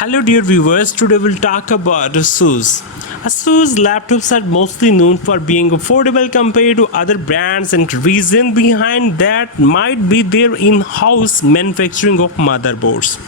Hello dear viewers, today we'll talk about ASUS. ASUS laptops are mostly known for being affordable compared to other brands, and reason behind that might be their in-house manufacturing of motherboards.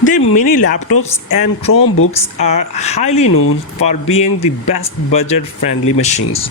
Their mini laptops and Chromebooks are highly known for being the best budget-friendly machines.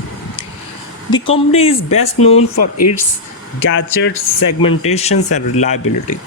The company is best known for its gadget segmentations and reliability.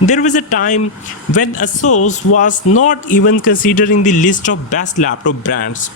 There was a time when ASUS was not even considered in the list of best laptop brands.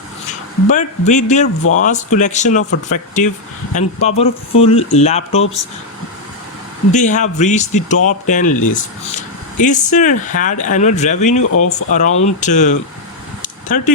But with their vast collection of attractive and powerful laptops, they have reached the top 10 list. Acer had annual revenue of around $30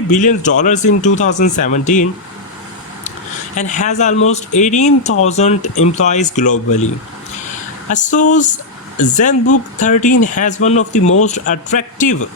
billion in 2017 and has almost 18,000 employees globally. ASUS ZenBook 13 has one of the most attractive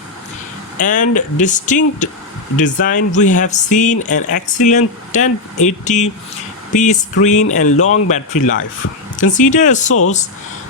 and distinct design we have seen, an excellent 1080p screen and long battery life. Consider ASUS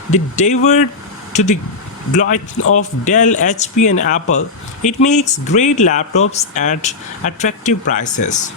the divide to the glut of Dell, HP and Apple. It makes great laptops at attractive prices.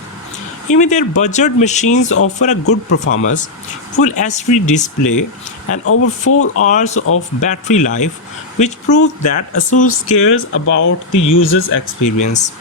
Even their budget machines offer a good performance, full HD display, and over 4 hours of battery life, which proves that ASUS cares about the user's experience.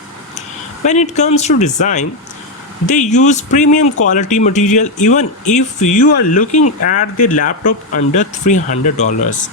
When it comes to design, they use premium quality material even if you are looking at their laptop under $300.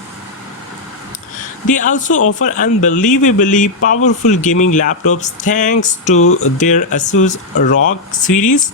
They also offer unbelievably powerful gaming laptops thanks to their ASUS ROG series,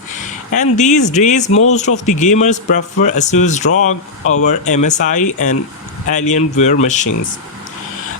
and these days most of the gamers prefer ASUS ROG over MSI and Alienware machines.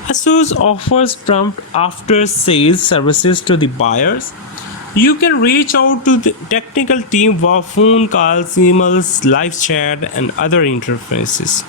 ASUS offers prompt after sales services to the buyers. You can reach out to the technical team via phone calls, emails, live chat, and other interfaces.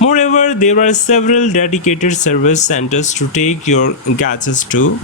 Moreover, there are several dedicated service centers to take your gadgets to.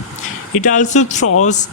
It also throws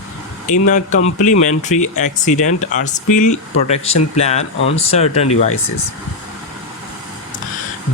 in a complimentary accident or spill protection plan on certain devices.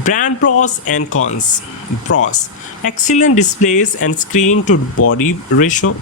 Brand pros and cons. Pros: excellent displays and screen to body ratio,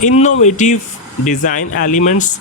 innovative design elements,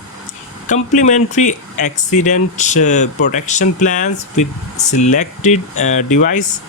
complementary accident protection plans with selected device,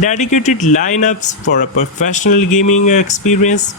dedicated lineups for a professional gaming experience,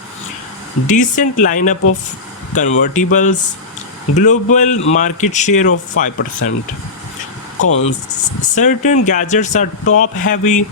decent lineup of convertibles, global market share of 5%. Cons: certain gadgets are top heavy,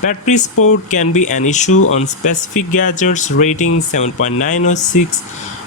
battery sport can be an issue on specific gadgets, rating 7.906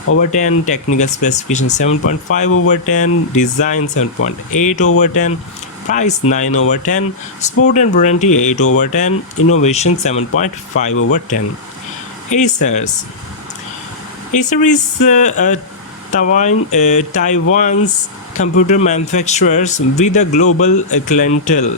over 10, technical specification 7.5 over 10, design 7.8 over 10, price 9 over 10, sport and warranty 8 over 10, innovation 7.5 over 10. Acer's Acer is Taiwan's computer manufacturers with a global clientele.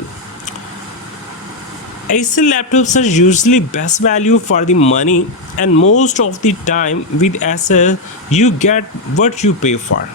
Acer laptops are usually best value for the money, and most of the time with Acer you get what you pay for.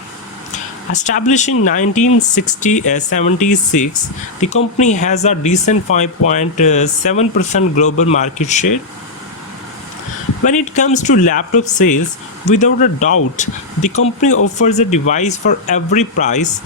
Established in 1976, the company has a decent 5.7% global market share. When it comes to laptop sales, without a doubt, the company offers a device for every price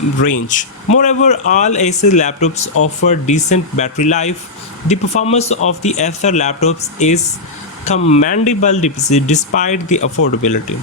range. Moreover, all Acer laptops offer decent battery life. The performance of the Acer laptops is commendable despite the affordability.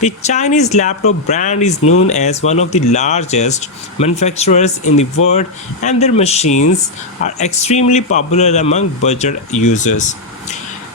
The Chinese laptop brand is known as one of the largest manufacturers in the world, and their machines are extremely popular among budget users.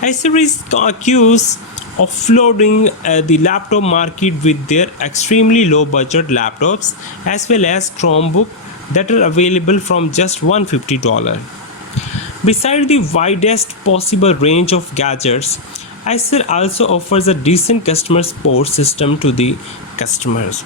Acer is accused of flooding the laptop market with their extremely low budget laptops as well as Chromebook that are available from just $150. Besides the widest possible range of gadgets, Acer also offers a decent customer support system to the customers.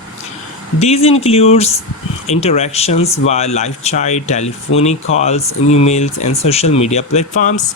These includes interactions via live chat, telephonic calls, emails, and social media platforms.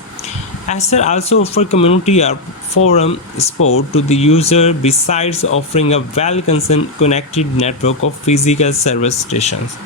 Acer also offers community or forum support to the user besides offering a well-connected network of physical service stations.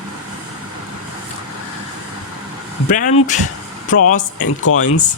Brand pros and cons.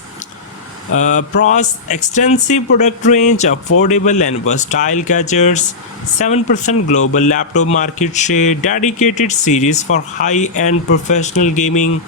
Pros extensive product range, affordable and versatile gadgets, 7% global laptop market share, dedicated series for high end professional gaming.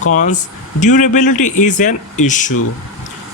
Cons durability is an issue,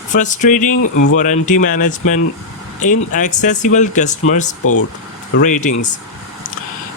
frustrating warranty management, inaccessible customer support. Ratings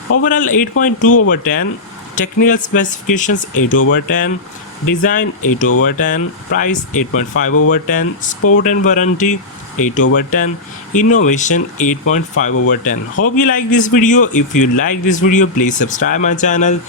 overall 8.2 over 10, technical specifications 8 over 10, design 8 over 10, price 8.5 over 10, sport and warranty 8 over 10, innovation 8.5 over 10. Hope you like this video. If you like this video, please subscribe my channel,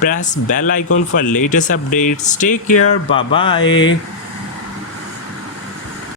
press bell icon for latest updates. Take care, bye bye.